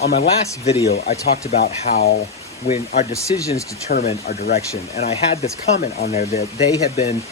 On my last video, I talked about how when our decisions determine our direction, and I had this comment on there that they have been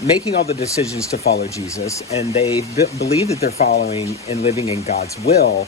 making all the decisions to follow Jesus, and they believe that they're following and living in God's will,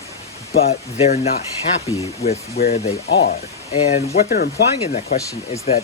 but they're not happy with where they are. And what they're implying in that question is that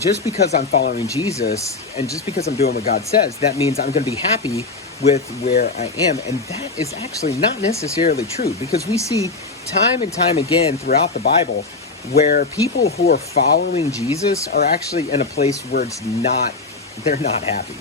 just because I'm following Jesus and just because I'm doing what God says, that means I'm going to be happy with where I am. And that is actually not necessarily true, because we see time and time again throughout the Bible where people who are following Jesus are actually in a place where they're not happy.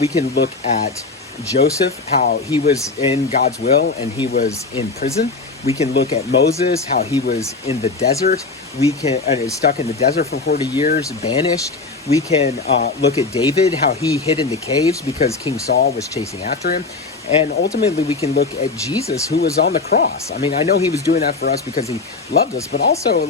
We can look at Joseph, how he was in God's will and he was in prison. We can look at Moses, how he was in the desert. We can stuck in the desert for 40 years, banished. We can look at David, how he hid in the caves because King Saul was chasing after him. And ultimately, we can look at Jesus, who was on the cross. I mean, I know he was doing that for us because he loved us, but also,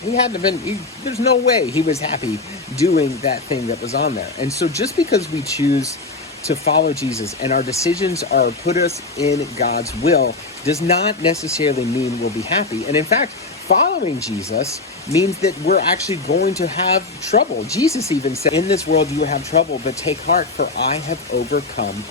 he hadn't been, there's no way he was happy doing that thing that was on there. And so just because we choose to follow Jesus and our decisions are put us in God's will does not necessarily mean we'll be happy. And in fact, following Jesus means that we're actually going to have trouble. Jesus even said, in this world you will have trouble, but take heart, for I have overcome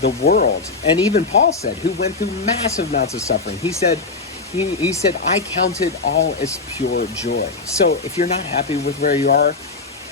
the world. And even Paul said, who went through massive amounts of suffering, he said, I count it all as pure joy. So if you're not happy with where you are,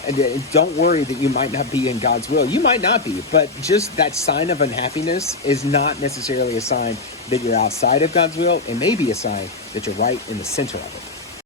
and don't worry that you might not be in God's will. You might not be, but just that sign of unhappiness is not necessarily a sign that you're outside of God's will. It may be a sign that you're right in the center of it.